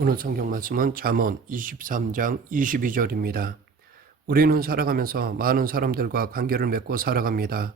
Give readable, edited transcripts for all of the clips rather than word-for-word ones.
오늘 성경 말씀은 잠언 23장 22절입니다. 우리는 살아가면서 많은 사람들과 관계를 맺고 살아갑니다.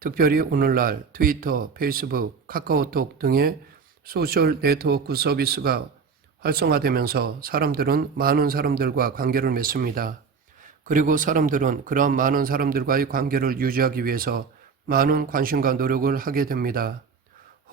특별히 오늘날 트위터, 페이스북, 카카오톡 등의 소셜 네트워크 서비스가 활성화되면서 사람들은 많은 사람들과 관계를 맺습니다. 그리고 사람들은 그러한 많은 사람들과의 관계를 유지하기 위해서 많은 관심과 노력을 하게 됩니다.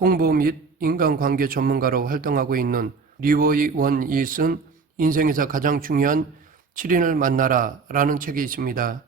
홍보 및 인간관계 전문가로 활동하고 있는 리워이 원이 쓴 인생에서 가장 중요한 7인을 만나라 라는 책이 있습니다.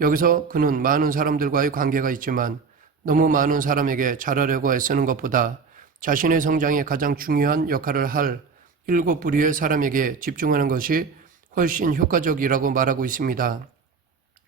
여기서 그는 많은 사람들과의 관계가 있지만 너무 많은 사람에게 잘하려고 애쓰는 것보다 자신의 성장에 가장 중요한 역할을 할 7부류의 사람에게 집중하는 것이 훨씬 효과적이라고 말하고 있습니다.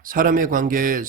사람의 관계에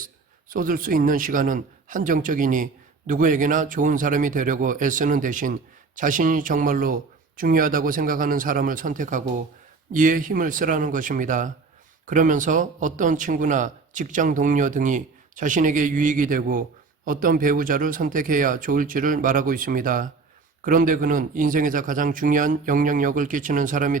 쏟을 수 있는 시간은 한정적이니 누구에게나 좋은 사람이 되려고 애쓰는 대신 자신이 정말로 중요하다고 생각하는 사람을 선택하고 이에 힘을 쓰라는 것입니다. 그러면서 어떤 친구나 직장 동료 등이 자신에게 유익이 되고 어떤 배우자를 선택해야 좋을지를 말하고 있습니다. 그런데 그는 인생에서 가장 중요한 영향력을 끼치는 사람에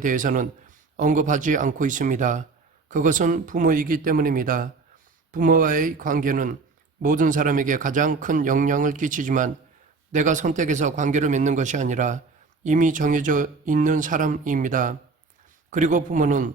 대해서는 언급하지 않고 있습니다. 그것은 부모이기 때문입니다. 부모와의 관계는 모든 사람에게 가장 큰 영향을 끼치지만 내가 선택해서 관계를 맺는 것이 아니라 이미 정해져 있는 사람입니다. 그리고 부모는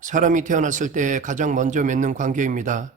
사람이 태어났을 때 가장 먼저 맺는 관계입니다.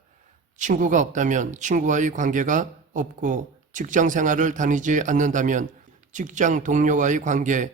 친구가 없다면 친구와의 관계가 없고 직장 생활을 다니지 않는다면 직장 동료와의 관계,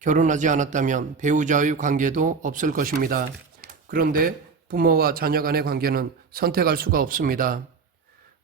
결혼하지 않았다면 배우자의 관계도 없을 것입니다. 그런데 부모와 자녀 간의 관계는 선택할 수가 없습니다.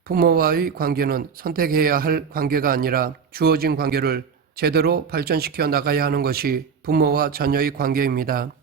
부모와의 관계는 선택해야 할 관계가 아니라 주어진 관계를 제대로 발전시켜 나가야 하는 것이 부모와 자녀의 관계입니다.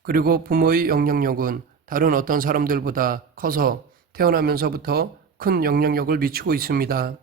그리고 부모의 영향력은 다른 어떤 사람들보다 커서 태어나면서부터 큰 영향력을 미치고 있습니다.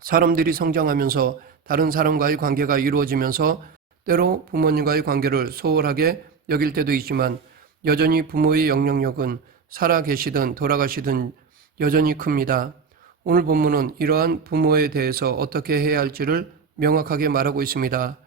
사람들이 성장하면서 다른 사람과의 관계가 이루어지면서 때로 부모님과의 관계를 소홀하게 여길 때도 있지만 여전히 부모의 영향력은 살아계시든 돌아가시든 여전히 큽니다. 오늘 본문은 이러한 부모에 대해서 어떻게 해야 할지를 명확하게 말하고 있습니다.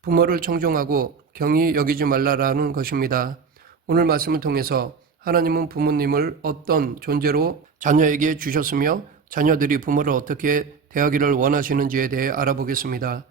부모를 청종하고 경히 여기지 말라라는 것입니다. 오늘 말씀을 통해서 하나님은 부모님을 어떤 존재로 자녀에게 주셨으며 자녀들이 부모를 어떻게 대하기를 원하시는지에 대해 알아보겠습니다.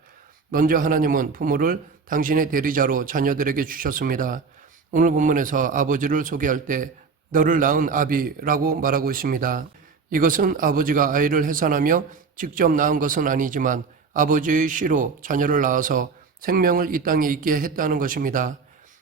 먼저 하나님은 부모를 당신의 대리자로 자녀들에게 주셨습니다. 오늘 본문에서 아버지를 소개할 때 너를 낳은 아비라고 말하고 있습니다. 이것은 아버지가 아이를 해산하며 직접 낳은 것은 아니지만 아버지의 씨로 자녀를 낳아서 생명을 이 땅에 있게 했다는 것입니다.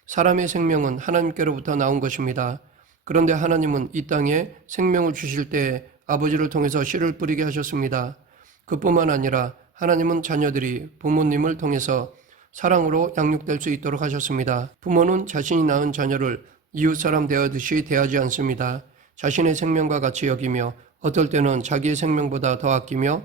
사람의 생명은 하나님께로부터 나온 것입니다. 그런데 하나님은 이 땅에 생명을 주실 때 아버지를 통해서 씨를 뿌리게 하셨습니다. 그뿐만 아니라 하나님은 자녀들이 부모님을 통해서 사랑으로 양육될 수 있도록 하셨습니다. 부모는 자신이 낳은 자녀를 이웃사람 대하듯이 대하지 않습니다. 자신의 생명과 같이 여기며 어떨 때는 자기의 생명보다 더 아끼며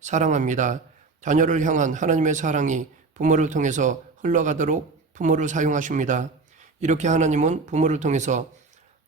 사랑합니다. 자녀를 향한 하나님의 사랑이 부모를 통해서 흘러가도록 부모를 사용하십니다. 이렇게 하나님은 부모를 통해서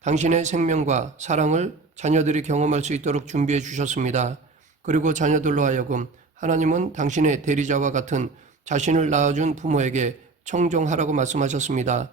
당신의 생명과 사랑을 자녀들이 경험할 수 있도록 준비해 주셨습니다. 그리고 자녀들로 하여금 하나님은 당신의 대리자와 같은 자신을 낳아준 부모에게 청종하라고 말씀하셨습니다.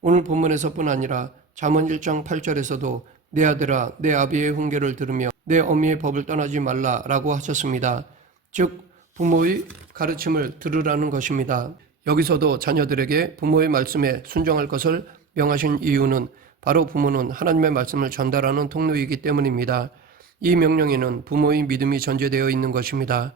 오늘 본문에서뿐 아니라 잠언 1장 8절에서도 내 아들아 내 아비의 훈계를 들으며 내 어미의 법을 떠나지 말라라고 하셨습니다. 즉 부모의 가르침을 들으라는 것입니다. 여기서도 자녀들에게 부모의 말씀에 순종할 것을 명하신 이유는 바로 부모는 하나님의 말씀을 전달하는 통로이기 때문입니다. 이 명령에는 부모의 믿음이 전제되어 있는 것입니다.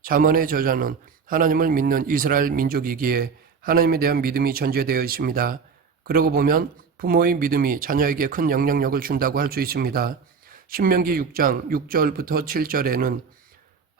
잠언의 저자는 하나님을 믿는 이스라엘 민족이기에 하나님에 대한 믿음이 전제되어 있습니다. 그러고 보면 부모의 믿음이 자녀에게 큰 영향력을 준다고 할 수 있습니다. 신명기 6장 6절부터 7절에는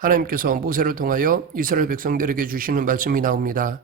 하나님께서 모세를 통하여 이스라엘 백성들에게 주시는 말씀이 나옵니다.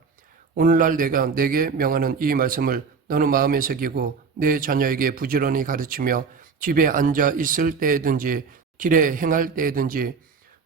오늘날 내가 내게 명하는 이 말씀을 너는 마음에 새기고 내 자녀에게 부지런히 가르치며 집에 앉아 있을 때에든지 길에 행할 때에든지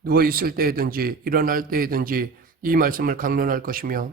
누워 있을 때에든지 일어날 때에든지 이 말씀을 강론할 것이며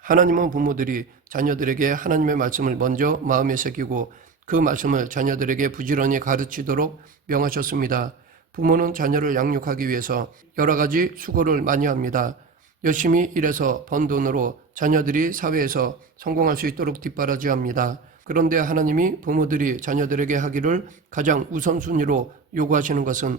하나님은 부모들이 자녀들에게 하나님의 말씀을 먼저 마음에 새기고 그 말씀을 자녀들에게 부지런히 가르치도록 명하셨습니다. 부모는 자녀를 양육하기 위해서 여러 가지 수고를 많이 합니다. 열심히 일해서 번 돈으로 자녀들이 사회에서 성공할 수 있도록 뒷바라지합니다. 그런데 하나님이 부모들이 자녀들에게 하기를 가장 우선순위로 요구하시는 것은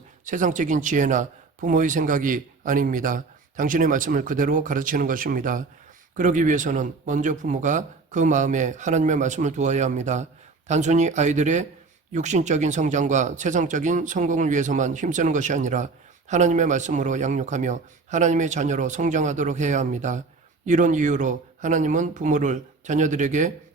세상적인 지혜나 부모의 생각이 아닙니다. 당신의 말씀을 그대로 가르치는 것입니다. 그러기 위해서는 먼저 부모가 그 마음에 하나님의 말씀을 두어야 합니다. 단순히 아이들의 육신적인 성장과 세상적인 성공을 위해서만 힘쓰는 것이 아니라 하나님의 말씀으로 양육하며 하나님의 자녀로 성장하도록 해야 합니다. 이런 이유로 하나님은 부모를 자녀들에게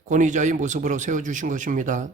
권위자의 모습으로 세워주신 것입니다.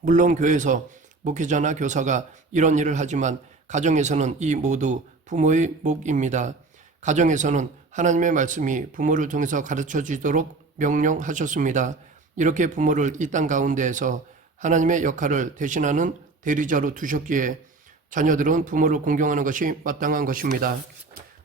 물론 교회에서 목회자나 교사가 이런 일을 하지만 가정에서는 이 모두 부모의 몫입니다. 가정에서는 하나님의 말씀이 부모를 통해서 가르쳐지도록 명령하셨습니다. 이렇게 부모를 이 땅 가운데에서 하나님의 역할을 대신하는 대리자로 두셨기에 자녀들은 부모를 공경하는 것이 마땅한 것입니다.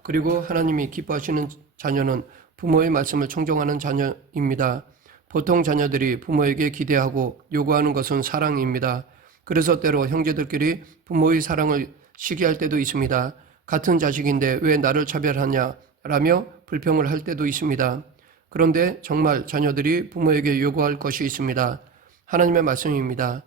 그리고 하나님이 기뻐하시는 자녀는 부모의 말씀을 청종하는 자녀입니다. 보통 자녀들이 부모에게 기대하고 요구하는 것은 사랑입니다. 그래서 때로 형제들끼리 부모의 사랑을 시기할 때도 있습니다. 같은 자식인데 왜 나를 차별하냐 라며 불평을 할 때도 있습니다. 그런데 정말 자녀들이 부모에게 요구할 것이 있습니다. 하나님의 말씀입니다.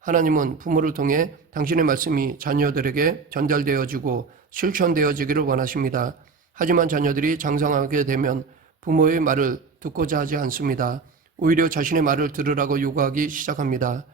하나님은 부모를 통해 당신의 말씀이 자녀들에게 전달되어지고 실천되어지기를 원하십니다. 하지만 자녀들이 장성하게 되면 부모의 말을 듣고자 하지 않습니다. 오히려 자신의 말을 들으라고 요구하기 시작합니다.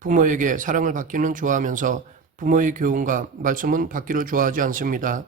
부모에게 사랑을 받기는 좋아하면서 부모의 교훈과 말씀은 받기를 좋아하지 않습니다.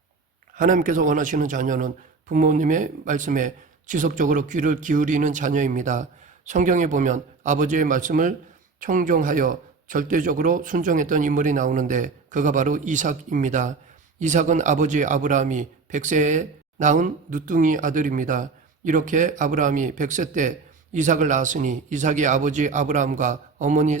하나님께서 원하시는 자녀는 부모님의 말씀에 지속적으로 귀를 기울이는 자녀입니다. 성경에 보면 아버지의 말씀을 청종하여 절대적으로 순종했던 인물이 나오는데 그가 바로 이삭입니다. 이삭은 아버지 아브라함이 100세에 낳은 누뚱이 아들입니다. 이렇게 아브라함이 100세 때 이삭을 낳았으니 이삭이 아버지 아브라함과 어머니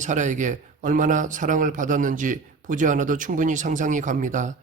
사라에게 얼마나 사랑을 받았는지 보지 않아도 충분히 상상이 갑니다.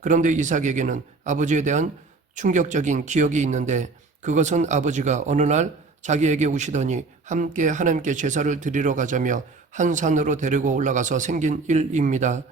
그런데 이삭에게는 아버지에 대한 충격적인 기억이 있는데 그것은 아버지가 어느 날 자기에게 오시더니 함께 하나님께 제사를 드리러 가자며 한 산으로 데리고 올라가서 생긴 일입니다.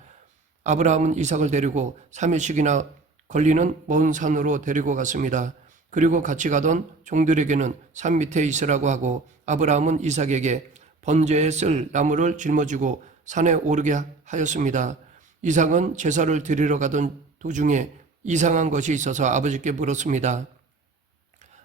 아브라함은 이삭을 데리고 3일씩이나 걸리는 먼 산으로 데리고 갔습니다. 그리고 같이 가던 종들에게는 산 밑에 있으라고 하고 아브라함은 이삭에게 번제에 쓸 나무를 짊어지고 산에 오르게 하였습니다. 이삭은 제사를 드리러 가던 도중에 이상한 것이 있어서 아버지께 물었습니다.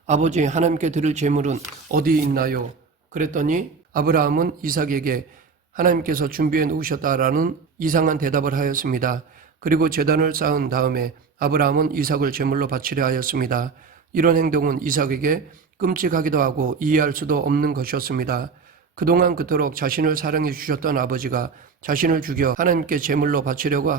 아버지, 하나님께 드릴 제물은 어디 있나요? 그랬더니 아브라함은 이삭에게 하나님께서 준비해 놓으셨다라는 이상한 대답을 하였습니다. 그리고 제단을 쌓은 다음에 아브라함은 이삭을 제물로 바치려 하였습니다. 이런 행동은 이삭에게 끔찍하기도 하고 이해할 수도 없는 것이었습니다. 그동안 그토록 자신을 사랑해 주셨던 아버지가 자신을 죽여 하나님께 제물로 바치려고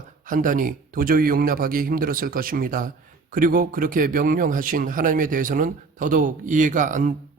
한다니 도저히 용납하기 힘들었을 것입니다. 그리고 그렇게 명령하신 하나님에 대해서는 더더욱 이해가 안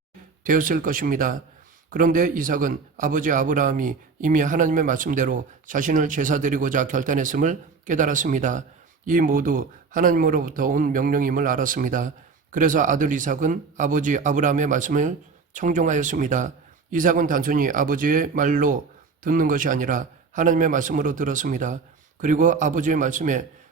되었을 것입니다. 그런데 이삭은 아버지 아브라함이 이미 하나님의 말씀대로 자신을 제사드리고자 결단했음을 깨달았습니다. 이 모두 하나님으로부터 온 명령임을 알았습니다. 그래서 아들 이삭은 아버지 아브라함의 말씀을 청종하였습니다. 이삭은 단순히 아버지의 말로 듣는 것이 아니라 하나님의 말씀으로 들었습니다. 그리고 아버지의 말씀에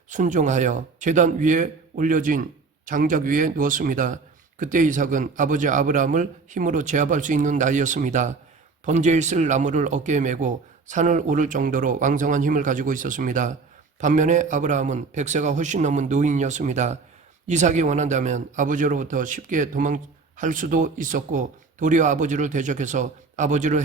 순종하여 제단 위에 올려진 장작 위에 누웠습니다. 그때 이삭은 아버지 아브라함을 힘으로 제압할 수 있는 나이였습니다. 번제에 쓸 나무를 어깨에 메고 산을 오를 정도로 왕성한 힘을 가지고 있었습니다. 반면에 아브라함은 100세가 훨씬 넘은 노인이었습니다. 이삭이 원한다면 아버지로부터 쉽게 도망할 수도 있었고 도리어 아버지를 대적해서 아버지를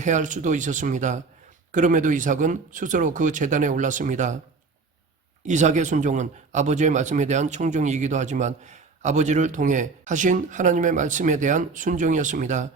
해할 수도 있었습니다. 그럼에도 이삭은 스스로 그 제단에 올랐습니다. 이삭의 순종은 아버지의 말씀에 대한 청종이기도 하지만 아버지를 통해 하신 하나님의 말씀에 대한 순종이었습니다.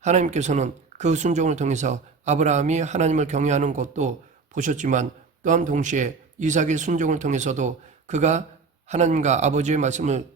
하나님께서는 그 순종을 통해서 아브라함이 하나님을 경외하는 것도 보셨지만 또한 동시에 이삭의 순종을 통해서도 그가 하나님과 아버지의 말씀을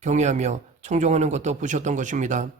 경외하며 청종하는 것도 보셨던 것입니다.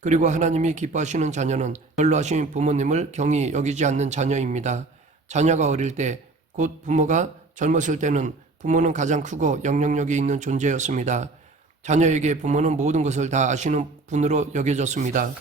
그리고 하나님이 기뻐하시는 자녀는 연로하신 부모님을 경히 여기지 않는 자녀입니다. 자녀가 어릴 때, 곧 부모가 젊었을 때는 부모는 가장 크고 영향력이 있는 존재였습니다. 자녀에게 부모는 모든 것을 다 아시는 분으로 여겨졌습니다.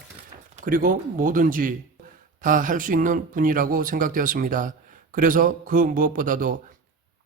그리고 뭐든지 다 할 수 있는 분이라고 생각되었습니다. 그래서 그 무엇보다도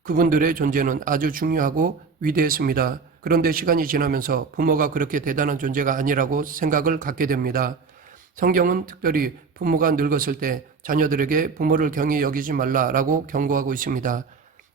그분들의 존재는 아주 중요하고 위대했습니다. 그런데 시간이 지나면서 부모가 그렇게 대단한 존재가 아니라고 생각을 갖게 됩니다. 성경은 특별히 부모가 늙었을 때 자녀들에게 부모를 경히 여기지 말라라고 경고하고 있습니다.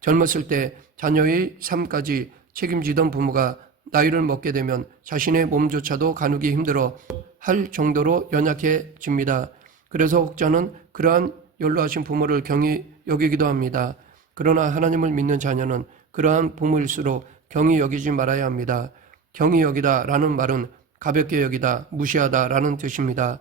젊었을 때 자녀의 삶까지 책임지던 부모가 나이를 먹게 되면 자신의 몸조차도 가누기 힘들어 할 정도로 연약해집니다. 그래서 혹자는 그러한 연로하신 부모를 경히 여기기도 합니다. 그러나 하나님을 믿는 자녀는 그러한 부모일수록 경히 여기지 말아야 합니다. 경히 여기다라는 말은 가볍게 여기다, 무시하다라는 뜻입니다.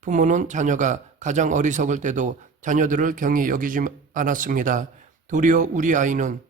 부모는 자녀가 가장 어리석을 때도 자녀들을 경히 여기지 않았습니다. 도리어 우리 아이는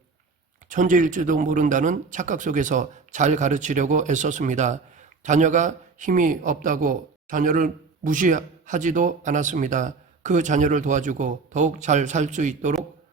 천재일지도 모른다는 착각 속에서 잘 가르치려고 애썼습니다. 자녀가 힘이 없다고 자녀를 무시하지도 않았습니다. 그 자녀를 도와주고 더욱 잘 살 수 있도록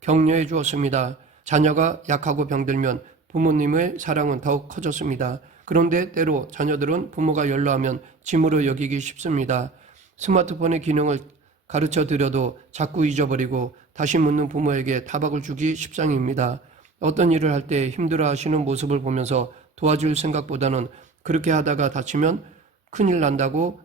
격려해 주었습니다. 자녀가 약하고 병들면 부모님의 사랑은 더욱 커졌습니다. 그런데 때로 자녀들은 부모가 연로하면 짐으로 여기기 쉽습니다. 스마트폰의 기능을 가르쳐 드려도 자꾸 잊어버리고 다시 묻는 부모에게 타박을 주기 십상입니다. 어떤 일을 할 때 힘들어 하시는 모습을 보면서 도와줄 생각보다는 그렇게 하다가 다치면 큰일 난다고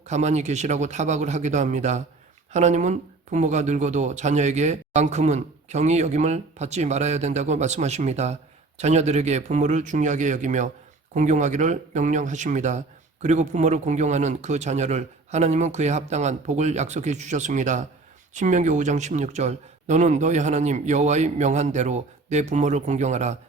가만히 계시라고 타박을 하기도 합니다. 하나님은 부모가 늙어도 자녀에게 만큼은 경히 여김을 받지 말아야 된다고 말씀하십니다. 자녀들에게 부모를 중요하게 여기며 공경하기를 명령하십니다. 그리고 부모를 공경하는 그 자녀를 하나님은 그에 합당한 복을 약속해 주셨습니다. 신명기 5장 16절 너는 너희 하나님 여호와의 명한 대로 내 부모를 공경하라.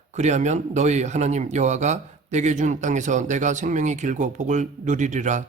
그리하면 너희 하나님 여호와가 내게 준 땅에서 내가 생명이 길고 복을 누리리라.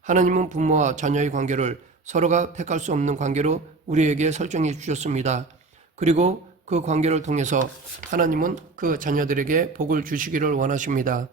하나님은 부모와 자녀의 관계를 서로가 택할 수 없는 관계로 우리에게 설정해 주셨습니다. 그리고 그 관계를 통해서 하나님은 그 자녀들에게 복을 주시기를 원하십니다.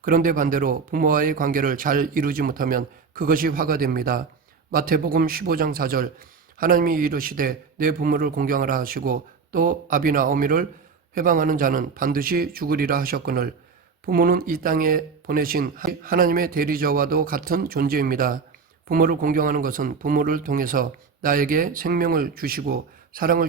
그런데 반대로 부모와의 관계를 잘 이루지 못하면 그것이 화가 됩니다. 마태복음 15장 4절 하나님이 이르시되 내 부모를 공경하라 하시고 또 아비나 어미를 회방하는 자는 반드시 죽으리라 하셨거늘 부모는 이 땅에 보내신 하나님의 대리자와도 같은 존재입니다. 부모를 공경하는 것은 부모를 통해서 나에게 생명을 주시고 사랑을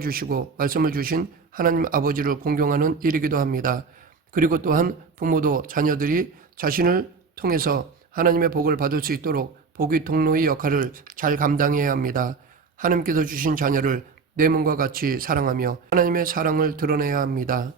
주시고 말씀을 주신 하나님 아버지를 공경하는 일이기도 합니다. 그리고 또한 부모도 자녀들이 자신을 통해서 하나님의 복을 받을 수 있도록 복의 통로의 역할을 잘 감당해야 합니다. 하나님께서 주신 자녀를 내 몸과 같이 사랑하며 하나님의 사랑을 드러내야 합니다.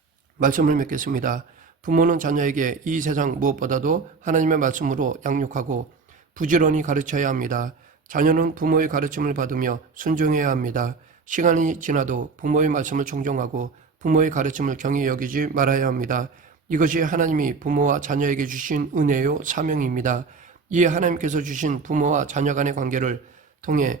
말씀을 맺겠습니다. 부모는 자녀에게 이 세상 무엇보다도 하나님의 말씀으로 양육하고 부지런히 가르쳐야 합니다. 자녀는 부모의 가르침을 받으며 순종해야 합니다. 시간이 지나도 부모의 말씀을 청종하고 부모의 가르침을 경히 여기지 말아야 합니다. 이것이 하나님이 부모와 자녀에게 주신 은혜요 사명입니다. 이에 하나님께서 주신 부모와 자녀 간의 관계를 통해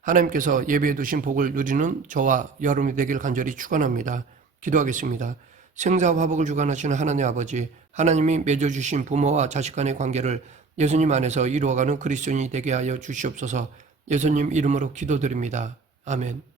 하나님께서 예비해 두신 복을 누리는 저와 여러분이 되길 간절히 축원합니다. 기도하겠습니다. 생사화복을 주관하시는 하나님 아버지, 하나님이 맺어주신 부모와 자식 간의 관계를 예수님 안에서 이루어가는 그리스도인이 되게 하여 주시옵소서. 예수님 이름으로 기도드립니다. 아멘.